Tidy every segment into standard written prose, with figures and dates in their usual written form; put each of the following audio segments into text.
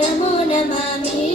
నమో నమామి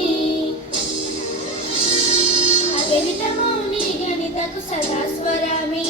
అగణిత మౌని గణితకు సదా స్వరామి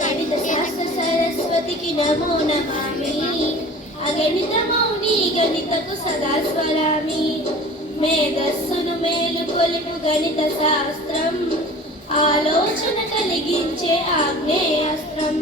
గణిత శాస్త్ర సరస్వతికి నమో నమామి అగణిత మౌని గణితకు సదా స్వరామి మేధస్సును మేలుకొలుపు గణిత శాస్త్రం ఆలోచన కలిగించే ఆగ్నేయాస్త్రం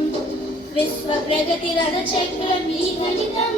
విశ్వ ప్రగతి రథ చక్రం ఈ గణితం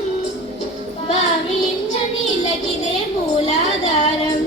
భావించనీలకిదే మూలాధారం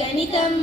గణితం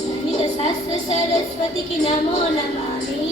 గణిత శాస్త్ర సరస్వతికి నమో నమామి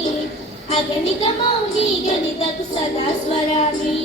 అగణిత మౌని గణితకు సదా స్వరామి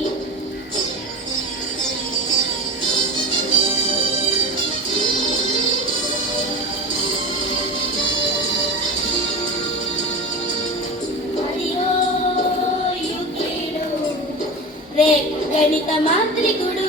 గణిత మాత్రికుడు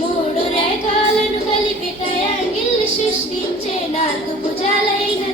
మూడు రేఖలను కలిపి ట్రయాంగిల్ సృష్టించే నాలుగు భుజాలైన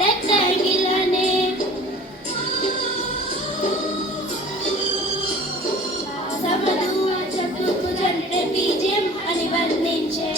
రెక్టాంగిల్ అనే సమదూర చతుర్భుజం ట్రెపీజియం అని వర్ణించే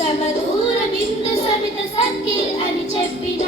సమదూర బిందు సమిత సర్కిల్ అని చెప్పిన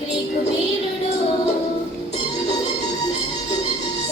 గ్రీకు వీరుడు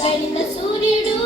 గణిత సూర్యుడు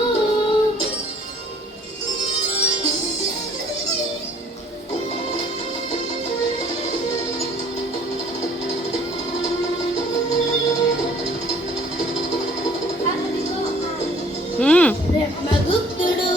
బ్రహ్మగుప్తుడు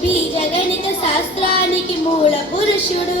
బీజగణిత శాస్త్రానికి మూల పురుషుడు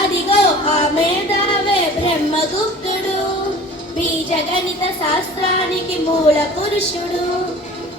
అదిగో ఆ మేధావే బ్రహ్మగుప్తుడు బీజగణిత శాస్త్రానికి మూల పురుషుడు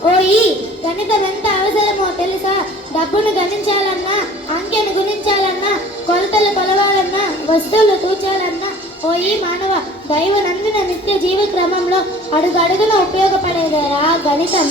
ఓయి గణితం ఎంత అవసరమో తెలుసా? డబ్బును గణించాలన్నా, అంకెను గుణించాలన్నా, కొలతలు కొలవాలన్నా, వస్తువులు తూచాలన్నా ఓయి మానవ దైవనందిన నిత్య జీవ క్రమంలో అడుగడుగున ఉపయోగపడేదేరా గణితం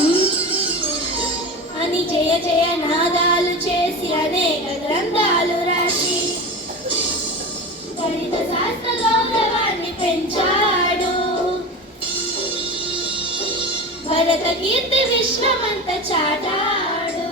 అని జయ జయ నాదాలు చేసి అనేక గ్రంథాలు రాసి గణిత శాస్త్ర గౌరవాన్ని పెంచాడు భరత కీర్తి విశ్వమంత చాటాడు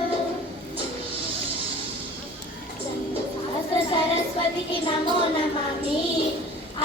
శాస్త్ర సరస్వతికి నమో నమామి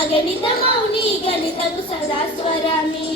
అగణిత మౌని గణితకు సదా స్వరామి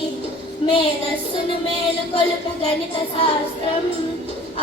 మేధస్సును మేలుకొలుపు గణిత శాస్త్రం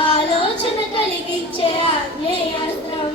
ఆలోచన కలిగించే ఆగ్నేయాస్త్రం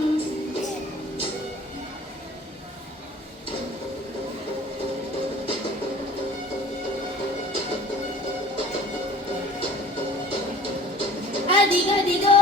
అదిగదిగో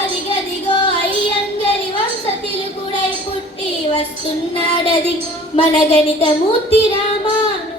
అదిగదిగో అయ్యంగరి వంశతిలుకుడై పుట్టి వస్తున్నాడది మన గణితమూర్తి రామాను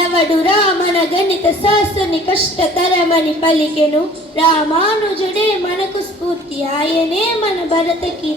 ఎవడు రామన గణిత శాస్త్రని కష్టతరమని పలికెను రామానుజుడే మనకు స్ఫూర్తి ఆయనే మన భరతకి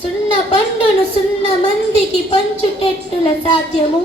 సున్న పండును సున్న మందికి పంచుటెట్టుల సాధ్యము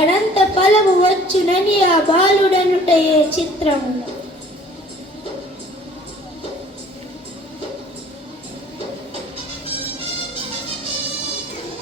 అనంత ఫలము వచ్చునని ఆ బాలుడనుటయే చిత్రము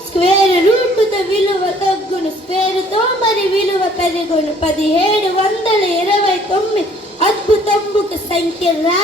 స్క్వేర్ రూటుతో విలువ తగ్గును స్క్వేరుతో మరి విలువ పెరుగును 1729 అద్భుతంబుకు సంఖ్య రా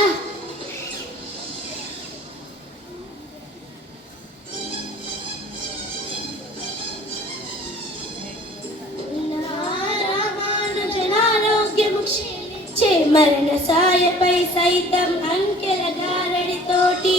మరణ సాయపై సైతం అంకెల గారడితోటి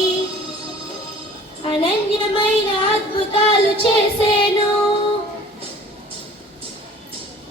అనన్యమైన అద్భుతాలు చేసేను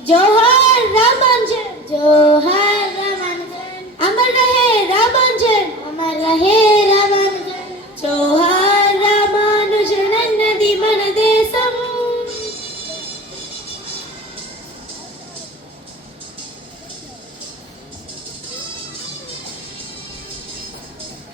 జోహార్ రామానుజన్ జోహార్ రామానుజన్ అమర్ రహే రామానుజన్ అమర్ రహే రామానుజన్ జోహార్ రామానుజన్ అన్నది మన దేశం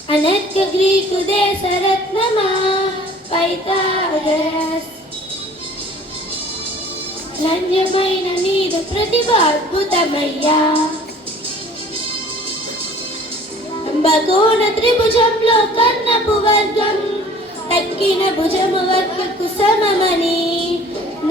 అనర్క గ్రీకు దేశరత్నమా పైథాగరస్ ధన్యమైన నీదు ప్రతిభ అద్భుతమయ్యా అంబకోణ త్రిభుజంలో కర్ణపు వర్గం తక్కిన భుజము వర్గకు సమమని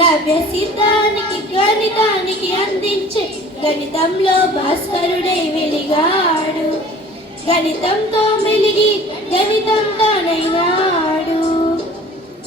నవ్య సిద్ధానికి గణితానికి అందించే గణితంలో భాస్కరుడై వెలిగాడు. గణితంతో మెలిగి గణితంతోనైనాడు.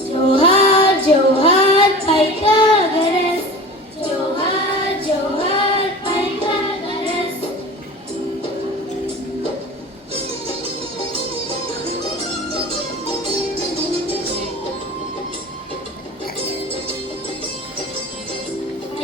జోహార్ జోహార్ పైథాగరస్, జోహార్ జోహార్ పైథాగరస్.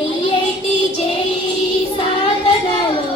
ఐఐటి జేఈ సాధనలో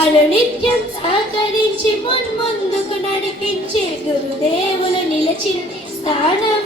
అనునిత్యం సహకరించి మున్ముందుకు నడిపించే గురుదేవులు నిలిచిన స్థానం.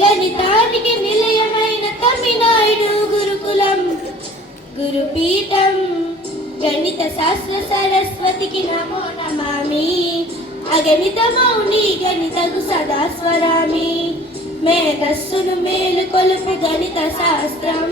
గణితానికి నిలయమైన తమిళనాడు గురుకులం గురుపీఠం. గణిత శాస్త్ర సరస్వతికి నమో నమామి. అగణిత మౌని గణితకు సదా స్వరామి. మేధస్సును మేలుకొలుపు గణిత శాస్త్రం,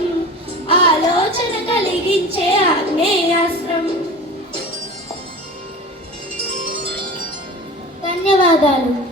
ఆలోచన కలిగించే ఆగ్నేయాస్త్రం. ధన్యవాదాలు.